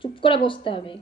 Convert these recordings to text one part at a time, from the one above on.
চুপ করে বসতে হবে।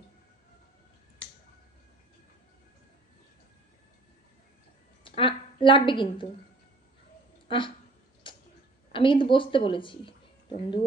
লাগবে কিন্তু। আমি কিন্তু বসতে বলেছি। তন্দু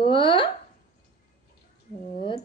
ও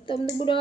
তন্দু বুড়ো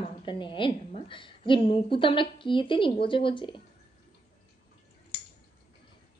মা ওটা নেয় না মা। আগে নুকু তো আমরা কিয়েতে নি বোঝে বোঝে।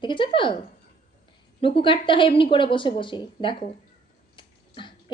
দেখেছো তো নুকু কাটতে হয় এমনি করে বসে বসে। দেখো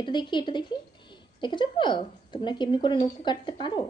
এটা দেখি এটা দেখি। দেখেছো তো তোমরা কি এমনি করে নুকু কাটতে পারো?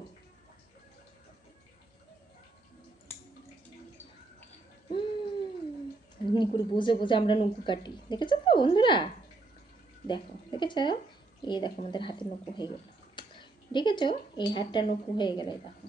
এমনি করে বসে বসে আমরা নুকু কাটি। দেখেছো তো বন্ধুরা? দেখো দেখেছ? এই দেখো আমাদের হাতে নুকু হয়ে গেল। দেখেছো এই হাতটা নুকু হয়ে গেল। দেখো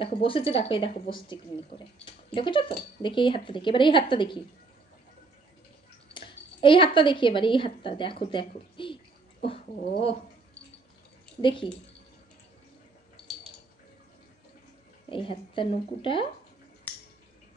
দেখো বসেছে। দেখো এই দেখো বসছে কেমনি করে। দেখেছো তো? দেখি এই হাতটা দেখি। এবার এই হাতটা দেখি। এই হাতটা দেখি এবার। এই হাতটা দেখো দেখো। ওহো দেখি এই হাতটা নুকুটা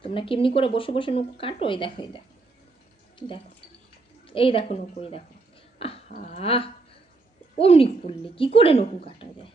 তোমরা কেমনি করে বসে বসে নুকু কাটো। এই দেখো এই দেখো দেখো এই দেখো নুকু। এই দেখো আহা অমনি করলে কি করে নুকু কাটা যায়।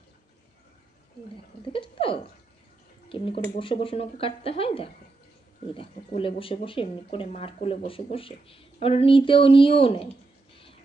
দেখো দেখেছো তো কেমনি করে বসে বসে নুকু কাটতে হয়। দেখো এই দেখো কোলে বসে বসে এমনি করে মার কোলে বসে বসে আবার নিয়েও নেয়।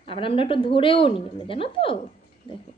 আবার আমরা ওটা ধরেও নিই আমরা, জানো তো? দেখো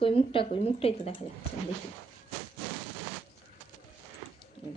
কই মুখটাই তো দেখা যাচ্ছে। দেখি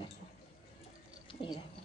দেখো এই দেখো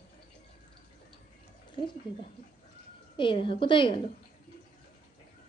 ঠিক আছে। দেখো এই দেখো কোথায় গেল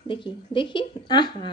দেখি দেখি। আহা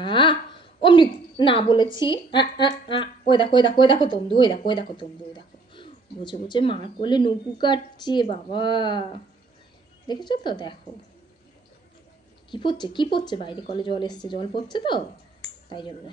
অমনি না বলেছি। ওই দেখো ওই দেখো ওই দেখো তন্দু। ওই দেখো ওই দেখো তন্দু। ওই দেখো বুঝে বুঝে মার কোলে নুকু কাটছে বাবা। দেখেছো তো? দেখো কি পড়ছে বাইরে কলে জল এসছে। জল পড়ছে তো তাই জন্য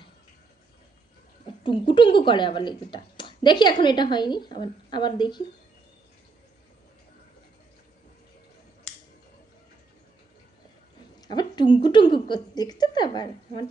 টুঙ্কু টুঙ্কু করে আবার লেবুটা। দেখি এখন এটা হয়নি। আবার আবার দেখি। আবার টুঙ্কু টুঙ্কু করছে। দেখছো তো আবার আমার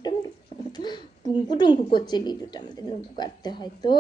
টুঙ্কু টুঙ্কু করছে লিজুটা। আমাদের নুকু কাটতে হয় তো।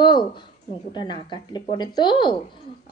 নুকুটা না কাটলে পরে তো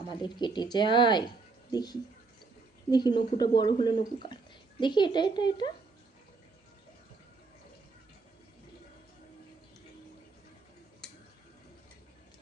আমাদের কেটে যায়। দেখি দেখি নুকুটা বড় হলে নুকু কাট। দেখি এটা এটা এটা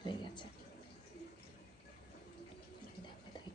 হয়ে গেছে।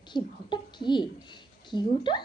কি ওটা কি কি ওটা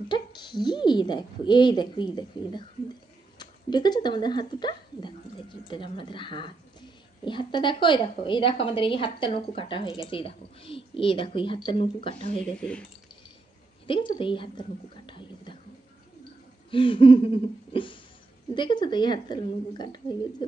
ওটা কি? দেখো এই দেখো এই দেখো এই দেখো। দেখেছো তো আমাদের হাতটা? দেখো এটা আমাদের হাত। এই হাতটা দেখো। এই দেখো এই দেখো আমাদের এই হাতটা নুকু কাটা হয়ে গেছে। এই দেখো এই দেখো এই হাতটা নুকু কাটা হয়ে গেছে। দেখেছো তো এই হাতটা নুকু কাটা হয়ে গেছে। দেখো দেখেছো তো এই হাতটা নুকু কাটা হয়ে গেছে।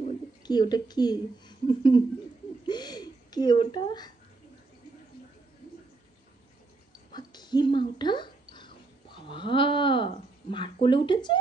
কি ওটা কি কি ওটা কি মা ওটা মার কোলে উঠেছে।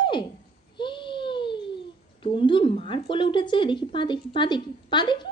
তন্দুর মার কোলে উঠেছে। দেখি পা দেখি পা দেখি পা দেখি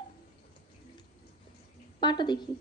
পাটা দেখি।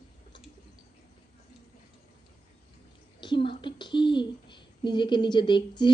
কি মা ওটা কি নিজেকে নিজে দেখছে।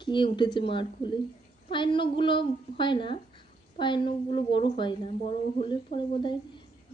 কে উঠেছে মার কোলে। পায়ের নখগুলো হয় না। পায়ের নখগুলো বড় হয় না। বড় হলে পরে বোধ হয়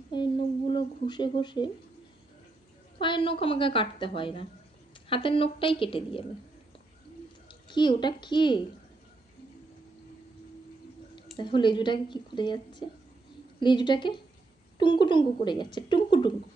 পায়ের নখগুলো ঘষে ঘষে। পায়ের নখ আমাকে কাটতে হয় না। হাতের নখটাই কেটে দিয়ে আমি। কি ওটা কি? দেখো লেজুটাকে কি করে যাচ্ছে। লেজুটাকে টুঙ্কু টুঙ্কু করে যাচ্ছে। টুঙ্কু টুঙ্কু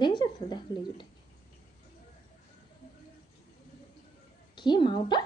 দেখেছো তো? দেখো লেজুটা কি মা ওটা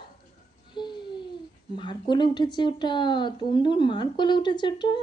মার কোলে উঠেছে। ওটা তন্দুর মার কোলে উঠেছে ওটা।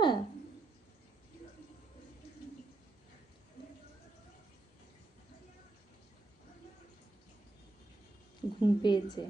ঘুম পেয়েছে।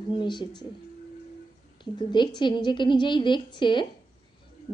ঘুম এসেছে কিন্তু দেখছে নিজেকে নিজেই দেখছে।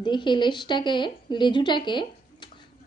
দেখে লেজুটাকে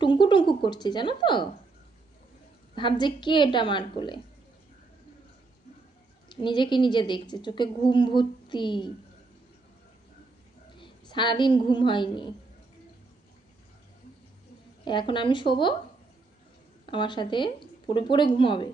টুঙ্কু টুঙ্কু করছে, জানো তো? ভাবছে কে এটা মার কোলে। নিজেকে নিজে দেখছে। চোখে ঘুম ভর্তি। সারাদিন ঘুম হয়নি। এখন আমি শোবো আমার সাথে পড়ে পড়ে ঘুমাবে।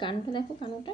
কানটা দেখো কানুটা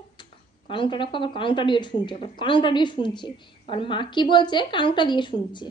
দেখো। আবার কানুটা দিয়ে শুনছে। আবার কানুটা দিয়ে শুনছে। আর মা কি বলছে কানুটা দিয়ে শুনছে।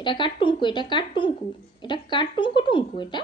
এটা কার টুঙ্কু এটা কার টুঙ্কু এটা কার টুঙ্কু টুঙ্কু এটা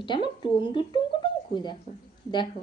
এটা আমার টুমটু টুঙ্কু টুঙ্কু, দেখো দেখো,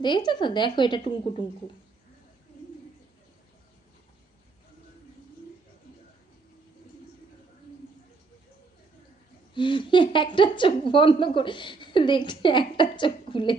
দেখেছো তো, দেখো এটা টুঙ্কু টুঙ্কু। একটা চোখ বন্ধ করে দেখছে, একটা চোখ খুলে।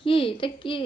কে এটা, কে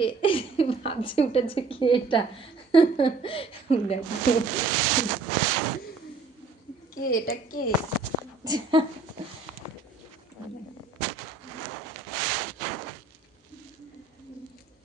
ভাবছে উঠেছে, কে এটা? দেখো কে এটা, কে?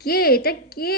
কে এটা, কে?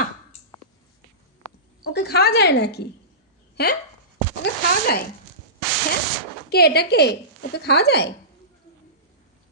আহ, ওকে খাওয়া যায় নাকি? হ্যাঁ, ওকে খাওয়া যায়? হ্যাঁ, কে এটা, কে? ওকে খাওয়া যায়?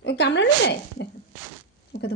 ওকে কামড়ানো যায়? দেখো, ওকে তো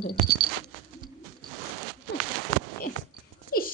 ইস,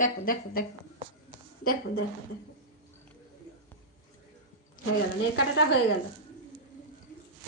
দেখো দেখো দেখো দেখো দেখো দেখো, হয়ে গেল, নেল কাটাটা হয়ে গেল,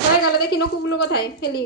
হয়ে গেল। দেখি নকুগুলো কোথায় ফেলি।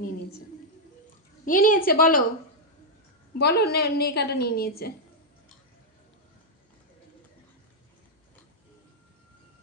নিয়ে নিয়েছে, নিয়ে নিয়েছে, বলো বলো, নেল কাটা নিয়ে নিয়েছে।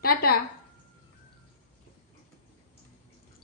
টাটা,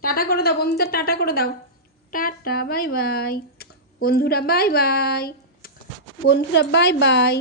টাটা করে দাও বন্ধুদের, টাটা করে দাও। টাটা, বাই বাই বন্ধুরা, বাই বাই বন্ধুরা, বাই বাই।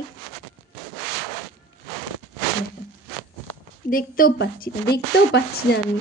দেখতেও পাচ্ছি না, দেখতেও পাচ্ছি না আমি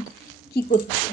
কি করছি।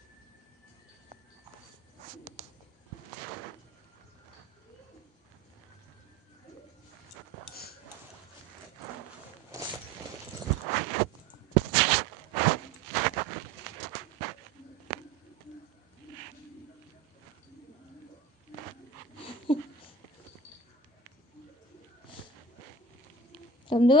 তমদু,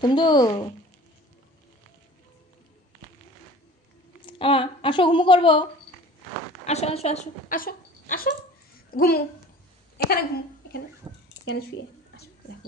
তমদু, আসো ঘুমু করবো, আসো আসো আসো আসো আসো, ঘুমু, এখানে ঘুমু, এখানে, এখানে শুয়ে আসো। দেখো,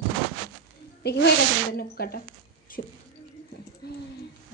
দেখি হয়ে গেছে আমাদের নখ কাটা।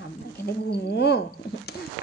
আমরা এখানে ঘুমু,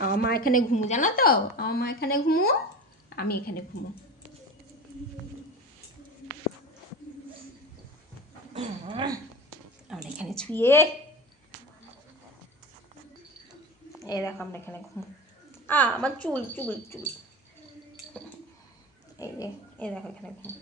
আমার মা এখানে ঘুমু, জানো তো, আমার মা এখানে ঘুমু, আমি এখানে ঘুমু। আমরা এখানে শুয়ে, এই দেখো আমরা এখানে ঘুমু। আমার চুল চুল চুল, এই যে, এই দেখো এখানে ঘুমু,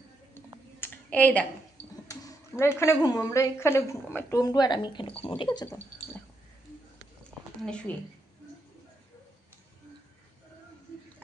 এই দেখো আমরা এখানে ঘুমো, আমরা এখানে ঘুমো, আমার টমডু আর আমি এখানে ঘুমো, ঠিক আছে তো? দেখো এখানে শুয়ে।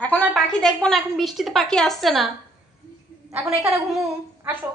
এখন আর পাখি দেখবো না, এখন বৃষ্টিতে পাখি আসছে না, এখন এখানে ঘুমু, আসো।